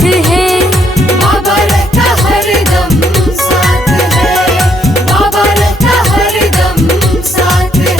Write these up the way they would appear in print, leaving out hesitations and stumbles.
साथ है। बाबा रहता हरदम साथ है, बाबा रहता हरदम साथ है।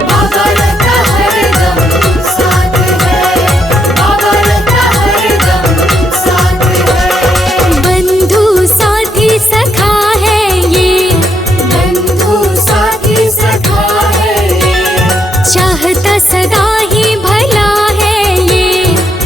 बाबा रहता हरदम साथ है, बाबा रहता हरदम साथ है। बंधु साथी सखा है ये, बंधु साथी सखा है ये, चाहता सदा ही भला है ये।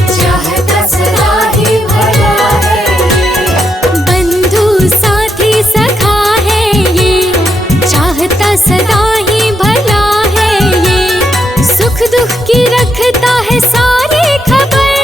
चाहता सदा ही भला है ये। बंधु साथी सखा है ये, चाहता सदा ही भला है ये। सुख दुख की रखता है सारी खबर,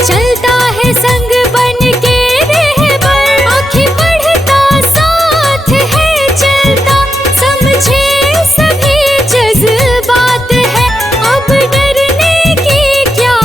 चलता है संग बन के रहबर। आँखें बढ़ता साथ है चलता, समझे सभी जज्बात है। अब डरने की क्या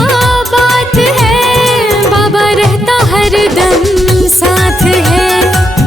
बात है, बाबा रहता हरदम साथ है।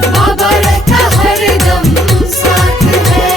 बाबा रहता हरदम साथ है,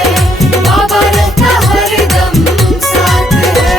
बाबा रहता हरदम साथ है।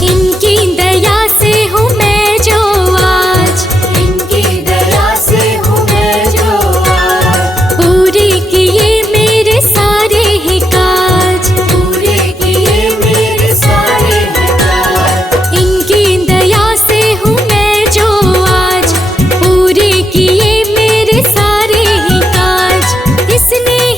इनकी दया से हूँ मैं जो आज, इनकी दया से हूँ मैं जो आज, पूरे किए मेरे सारे ही काज। पूरे किए मेरे सारे हिदायत। इनकी दया से हूँ मैं जो आज, पूरे किए मेरे सारे ही काज। इसने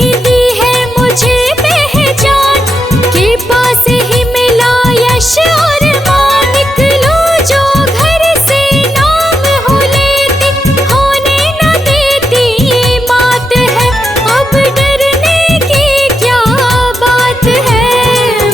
ही दी है मुझे पहचान, के पास ही मिला यश और मान। निकलो जो घर से नाम हो लेती, होने न देती मात है। अब डरने की क्या बात है,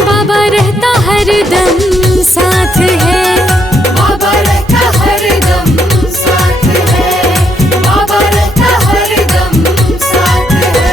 बाबा रहता हरदम साथ है। बाबा रहता हरदम साथ है, बाबा रहता हरदम साथ है।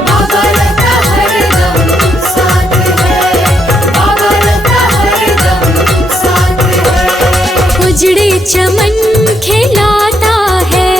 बाबा रहता हरदम साथ है, बाबा रहता हरदम साथ है। उजड़े चमन खिलाता है,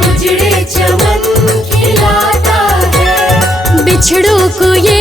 उजड़े चमन खिलाता है, बिछड़ों को ये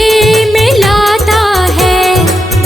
मिलाता है।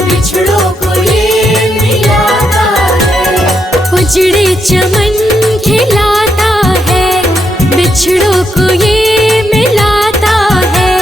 बिछड़ों को ये मिलाता है। उजड़े चमन खिलाता है, बिछड़ों को ये मिलाता है।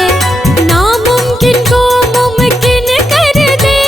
नामुमकिन को मुमकिन कर दे,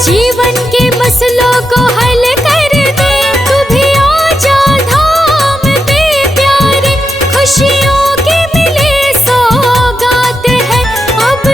जीवन के मसलों को हल कर दे। तू भी आजा धाम दे प्यारे, खुशियों की मिले सौगात है। अब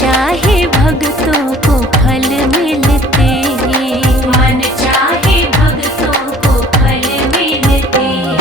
चाहे भक्तों को फल मिलते हैं, मन चाहे भक्तों को फल मिलते हैं।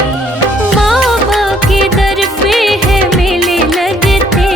बाबा के दर पे है मेले लगते,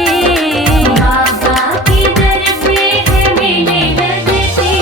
बाबा के दर पे है मेले लगते।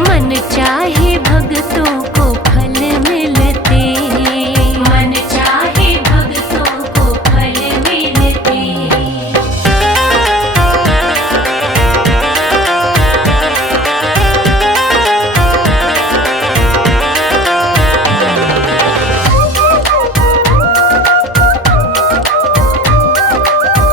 मन चाहे भक्तों को फल मिलते हैं, मन चाहे भक्तों को फल मिलते हैं।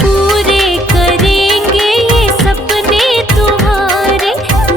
पूरे करेंगे ये सपने तुम्हारे,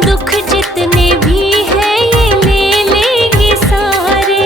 दुख जितने भी हैं ये ले लेंगे सारे।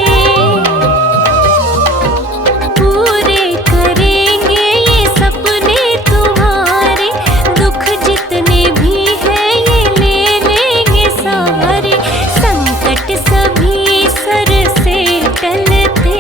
पूरे करेंगे ये सपने तुम्हारे, दुख जितने भी हैं ये ले लेंगे सारे। संकट सभी सर से टलते,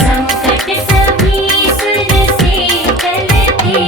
संकट सभी सर से टलते।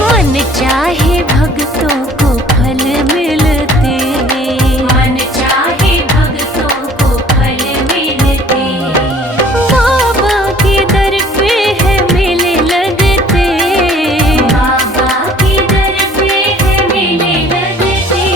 मन चाहे भक्तों को फल मिलते, मन चाहे भक्तों को फल मिलते। बाबा के दर पे है मेले लगते, बाबा के दर पे है मेले लगते।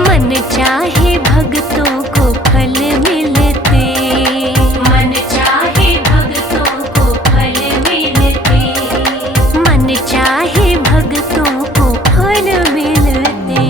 मन चाहे भक्तों को फल मिलते, मन चाहे भक्तों को फल मिलते। मन चाहे भक्तों को फल मिलते।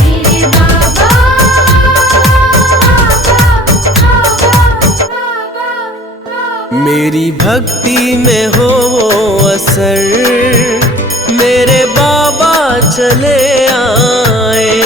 मेरे बाबा, मेरी भक्ति में हो वो असर, मेरे बाबा चले आए।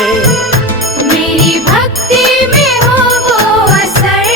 मेरी भक्ति में हो वो असर,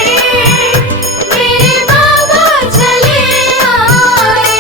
मेरे बाबा चले आए।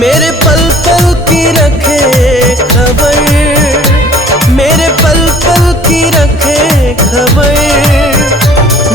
मेरे पल पल की रखे खबर, मेरे पल पल की रखे खबर,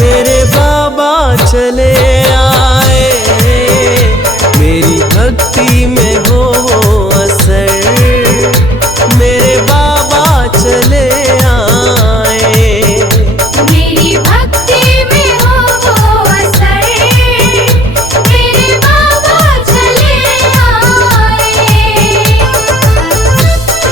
मेरे बाबा चले आए। मेरी भक्ति में हो वो असर, मेरे बाबा चले आए। मेरी भक्ति में हो वो असर, मेरे बाबा चले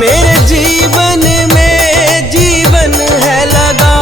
मेरे जीवन में जीवन है लगा,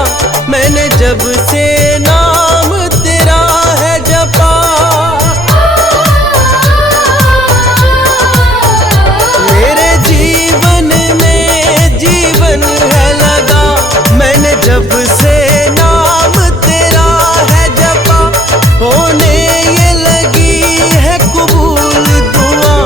मैंने जब से नाम तेरा है जपा। मेरे जीवन में जीवन है लगा, मैंने जब से नाम तेरा है जपा। होने ये लगी है कबूल दुआ,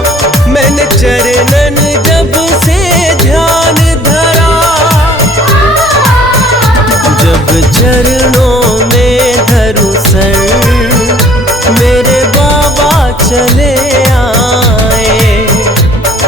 मैंने चरणन जब से ध्यान धरा। जब चरणों में धरूं सर, मेरे बाबा चले आए।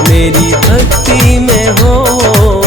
मेरी भक्ति में हो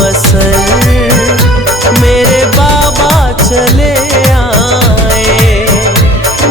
असर, मेरे बाबा चले आए।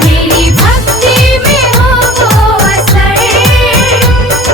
मेरी भक्ति में हो वो असर,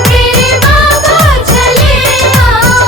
मेरे बाबा चले आए।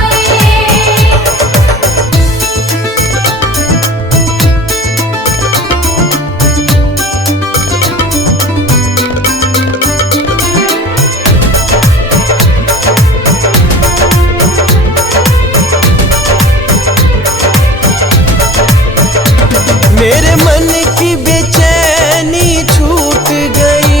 मेरे मन की बेचैनी छूट गई,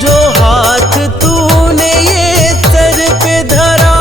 जो हाथ तूने ये सर पे धरा।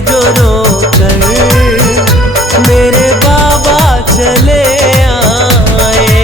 जो रोकर मेरे बाबा चले आए,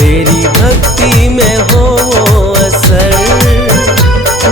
मेरी भक्ति में हो वो असर,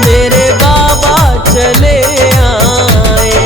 मेरे बाबा चले आए।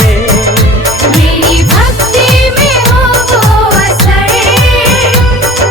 मेरी भक्ति में हो वो असर,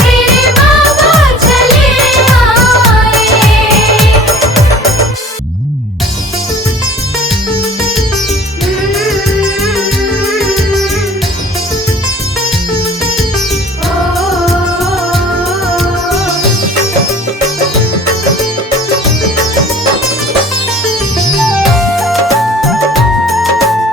मेरे बाबा चले आए।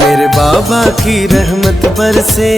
मेरे बाबा की रहमत बरसे,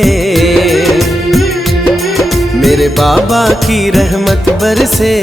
मेरे बाबा की रहमत बरसे,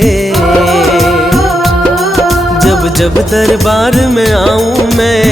जब जब दरबार में आऊं मैं,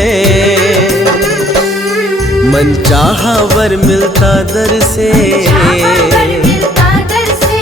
मन चाहा वर मिलता दर से,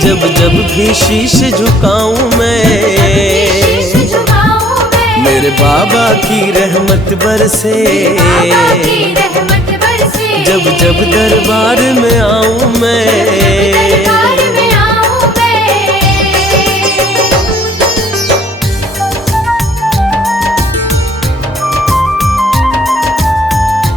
जब जब भी शीश झुकाऊं मैं, मेरे बाबा की रहमत बरसे, जब जब दरबार में आऊं मैं।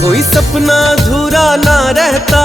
कोई सपना अधूरा ना रहता,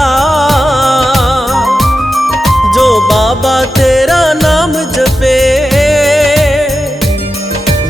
जो बाबा तेरा नाम जपे,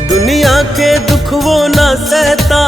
दुनिया के दुख वो ना सहता,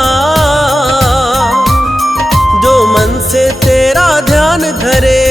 जो मन से तेरा ध्यान धरे,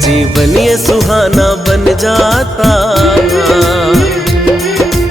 जीवन ये सुहाना बन जाता,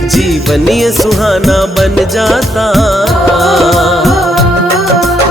जीवन ये सुहाना बन जाता।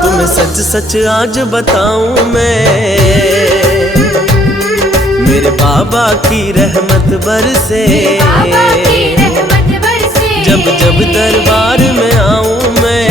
तुम्हें सच सच आज बताऊं मैं, मेरे बाबा की रहमत बरसे, जब जब दरबार में आऊं मैं।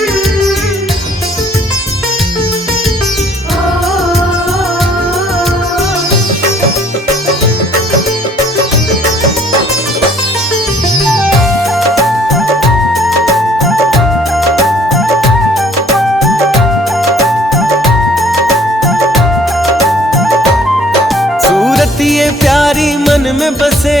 ये प्यारी मन में बसे,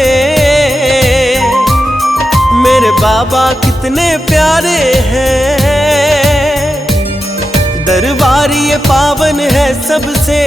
मेरे बाबा कितने प्यारे हैं, दरबार ये पावन है सबसे,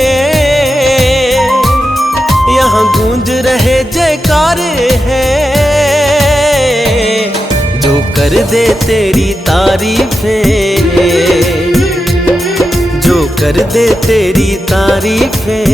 यहाँ गूंज रहे जयकारे हैं, जो कर दे तेरी तारीफें, जो कर दे तेरी तारीफें,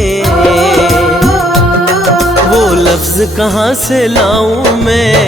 वो लफ्ज कहाँ से लाऊं मैं,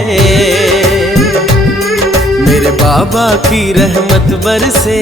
मेरे बाबा की रहमत बरसे,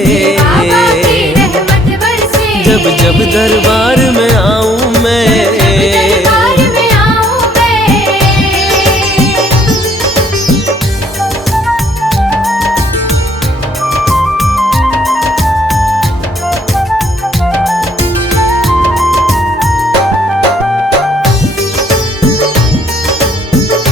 जब जब दरबार में आऊं मैं।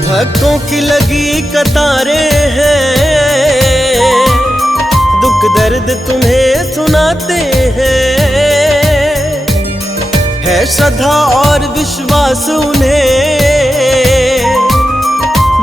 भक्तों की लगी कतारें हैं, दुख दर्द तुम्हें सुनाते हैं, है श्रद्धा और विश्वास उन्हें,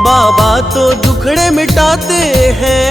बाबा तो दुखड़े मिटाते हैं,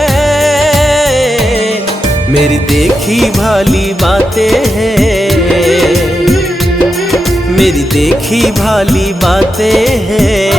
मेरी देखी भाली बातें हैं, मेरी देखी भाली बातें हैं,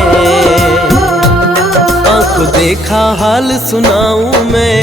आंखों देखा हाल सुनाऊं मैं,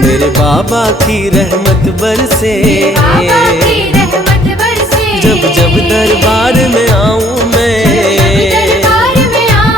मेरे बाबा की रहमत बरसे। बाबा की रहमत बरसे। जब जब दरबार में आऊं मैं, दरबार में आऊं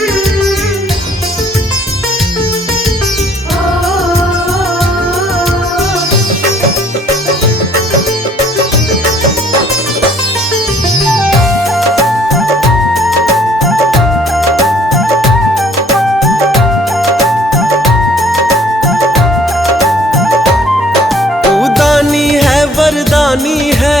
वरदानी है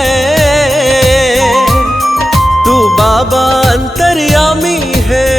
तू बाबा अंतर्यामी है,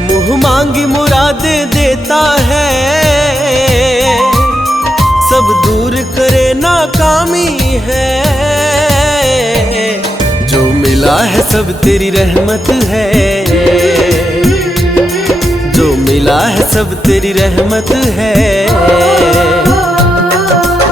मुँह मांगी मुरादे देता है, सब दूर करे नाकामी है। जो मिला है सब तेरी रहमत है, जो मिला है सब तेरी रहमत है।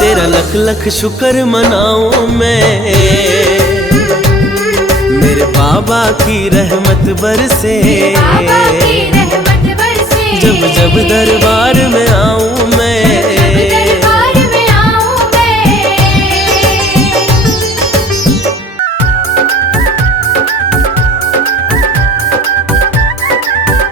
तेरा लख लख शुक्र मनाऊं मैं, मेरे बाबा की रहमत बरसे। बाबा की रहमत बरसे। जब जब दरबार में आऊं मैं, दरबार में आऊं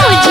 मुझे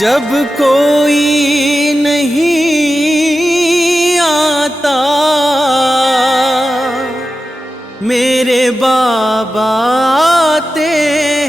जब कोई नहीं आता मेरे बाबा आते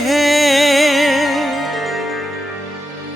हैं।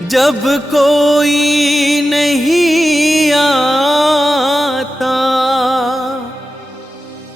जब कोई नहीं आता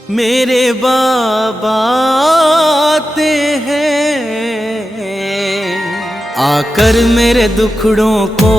मेरे बाबा आते हैं। आकर मेरे दुखड़ों को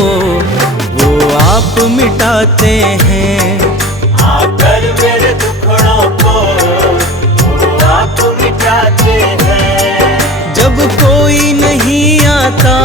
वो आप मिटाते हैं। आकर मेरे दुखड़ों को वो आप मिटाते हैं। जब कोई नहीं आता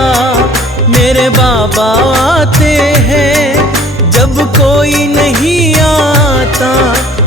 मेरे बाबा आते हैं। जब कोई नहीं आता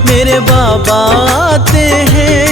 मेरे बाबा आते हैं।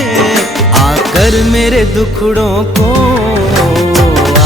आकर मेरे दुखड़ों को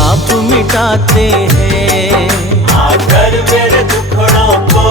आप मिटाते हैं। आकर मेरे दुखड़ों को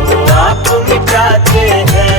वो आप मिटाते हैं।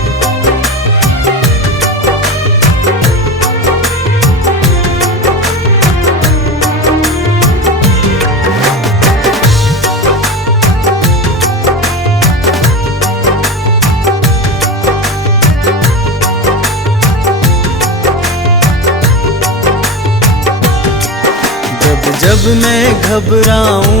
जब मैं घबराऊं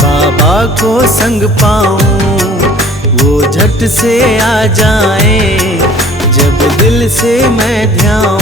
बाबा को संग पाऊं वो झट से आ जाएं। जब दिल से मैं ध्याऊं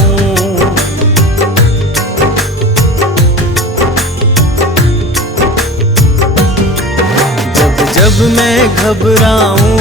जब मैं घबराऊं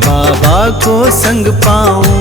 बाबा को संग पाऊं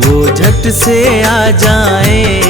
वो झट से आ जाएं।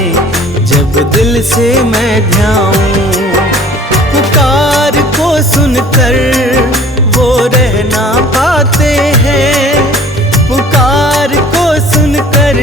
जब दिल से मैं ध्याऊं पुकार को सुनकर वो रह ना पाते हैं। पुकार को सुनकर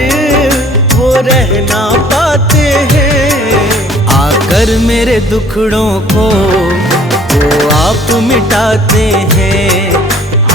वो रह ना पाते हैं। आकर मेरे दुखड़ों को वो आप मिटाते हैं।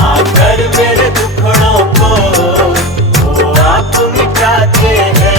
आकर मेरे दुखड़ों को वो आप मिटाते हैं।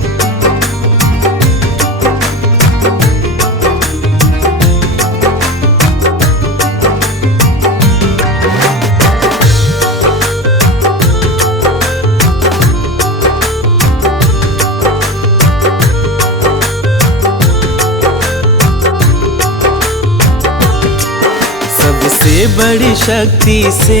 सबसे बड़ी शक्ति से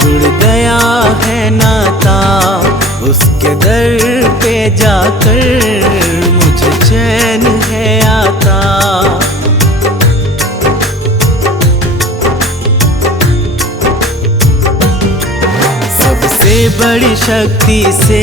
जुड़ गया है नाता। उसके दर पे जाकर मुझे चैन है आता। सबसे बड़ी शक्ति से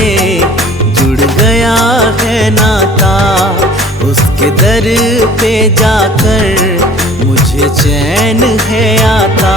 जुड़ गया है नाता। उसके दर पे जाकर मुझे चैन है आता।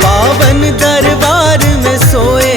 पावन दरबार में सोए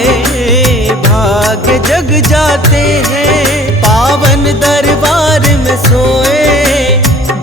भाग्य जग जाते हैं। पावन दरबार में सोए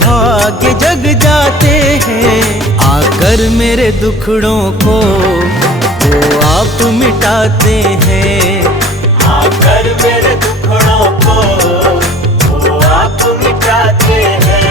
भाग्य जग जाते हैं। आकर मेरे दुखड़ों को वो आप मिटाते हैं। आकर मेरे दुखड़ों को वो आप मिटाते हैं।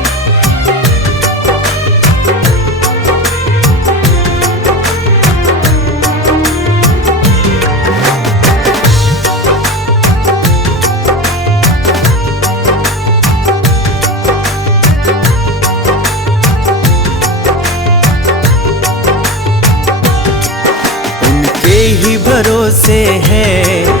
ही भरोसे है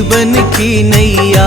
जीवन की नैया,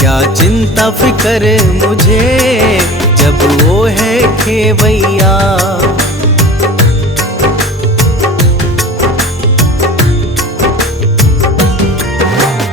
क्या चिंता फिक्र मुझे जब वो है खेवैया।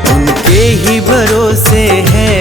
उनके ही भरोसे है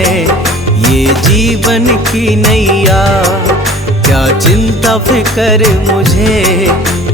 ये जीवन की नैया, क्या चिंता फिक्र मुझे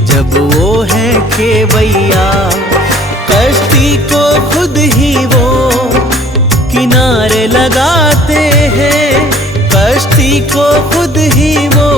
जब वो है खेवैया। कश्ती को खुद ही वो किनारे लगाते हैं, कश्ती को खुद ही वो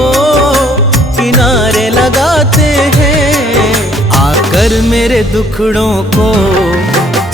किनारे लगाते हैं। आकर मेरे दुखड़ों को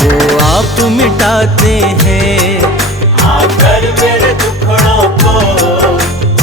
वो आप मिटाते हैं, आकर मेरे दुखड़ों को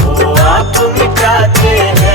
वो आप मिटाते हैं।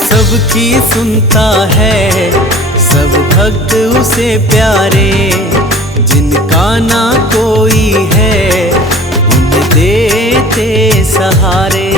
सबकी सुनता है सब भक्त उसे प्यारे, जिनका ना कोई है उन्हें देते सहारे।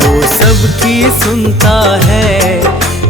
वो सबकी सुनता है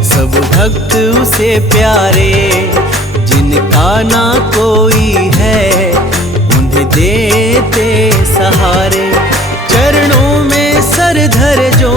सब भक्त उसे प्यारे, जिनका ना कोई है देते सहारे। चरणों में सर धर जो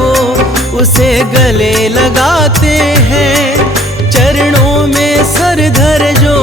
उसे गले लगाते हैं, चरणों में सर धर जो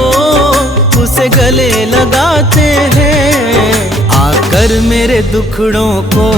उसे गले लगाते हैं। आकर मेरे दुखड़ों को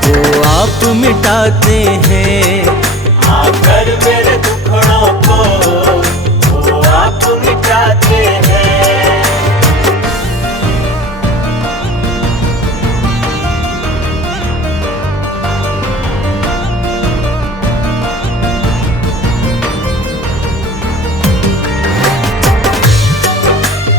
वो आप मिटाते हैं, आकर मेरे दुखड़ों को वो आप मिटाते हैं।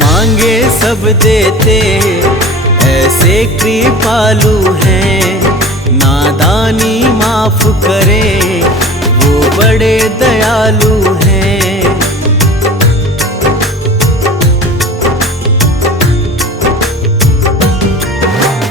मांगे सब देते ऐसे कृपालु हैं, नादानी माफ करे वो बड़े दयालु हैं।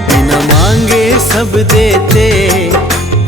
बिना मांगे सब देते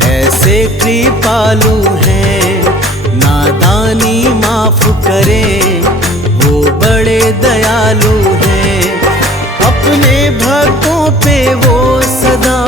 ऐसे कृपालु हैं, नादानी माफ करे वो बड़े दयालु हैं। अपने भक्तों पे वो सदा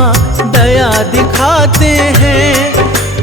दया दिखाते हैं,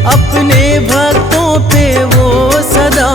अपने भक्तों पे वो सदा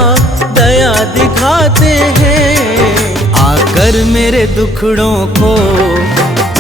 दया दिखाते हैं। आकर मेरे दुखड़ों को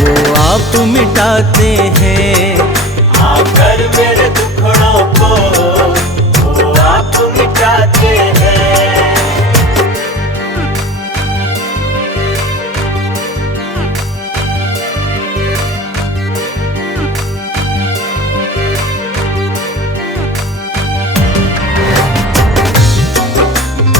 वो आप मिटाते हैं, आकर मेरे दुखड़ों को वो आप मिटाते हैं।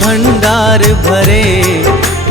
भंडार भरे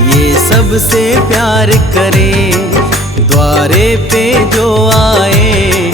ये सबसे प्यार करे, द्वारे पे जो आए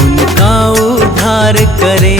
उनका उद्धार करे।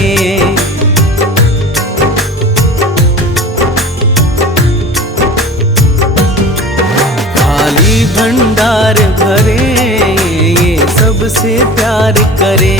सबसे प्यार करे।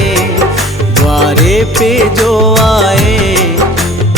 द्वारे पे जो आए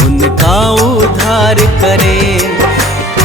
उनका उद्धार करे।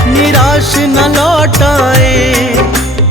निराश न लौटाए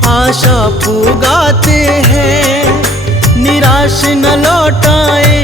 आशा पुगाते हैं। निराश न लौटाए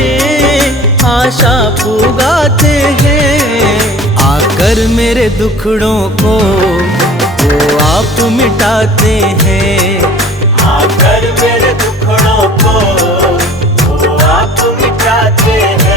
आशा पुगाते हैं। आकर मेरे दुखड़ों को वो आप मिटाते हैं। आकर मेरे दुखड़ों को वो आप मिटाते हैं।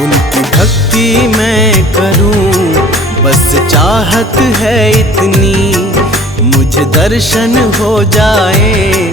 उनकी भक्ति मैं करूं बस चाहत है इतनी। मुझे दर्शन हो जाए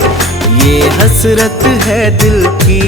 ये हसरत है दिल की।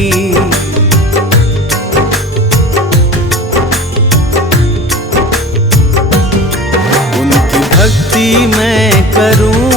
उनकी भक्ति मैं करूं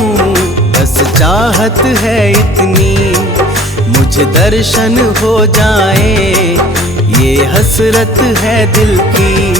बस चाहत है इतनी। मुझे दर्शन हो जाए ये हसरत है दिल की।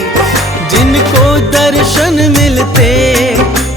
जिनको दर्शन मिलते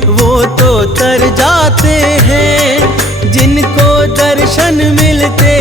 वो तो तर जाते हैं। जिनको दर्शन मिलते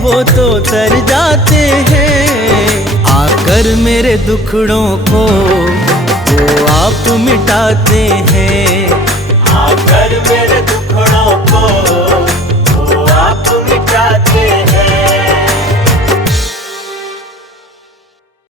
वो तो तर जाते हैं। आकर मेरे दुखड़ों को वो आप मिटाते हैं। आकर मेरे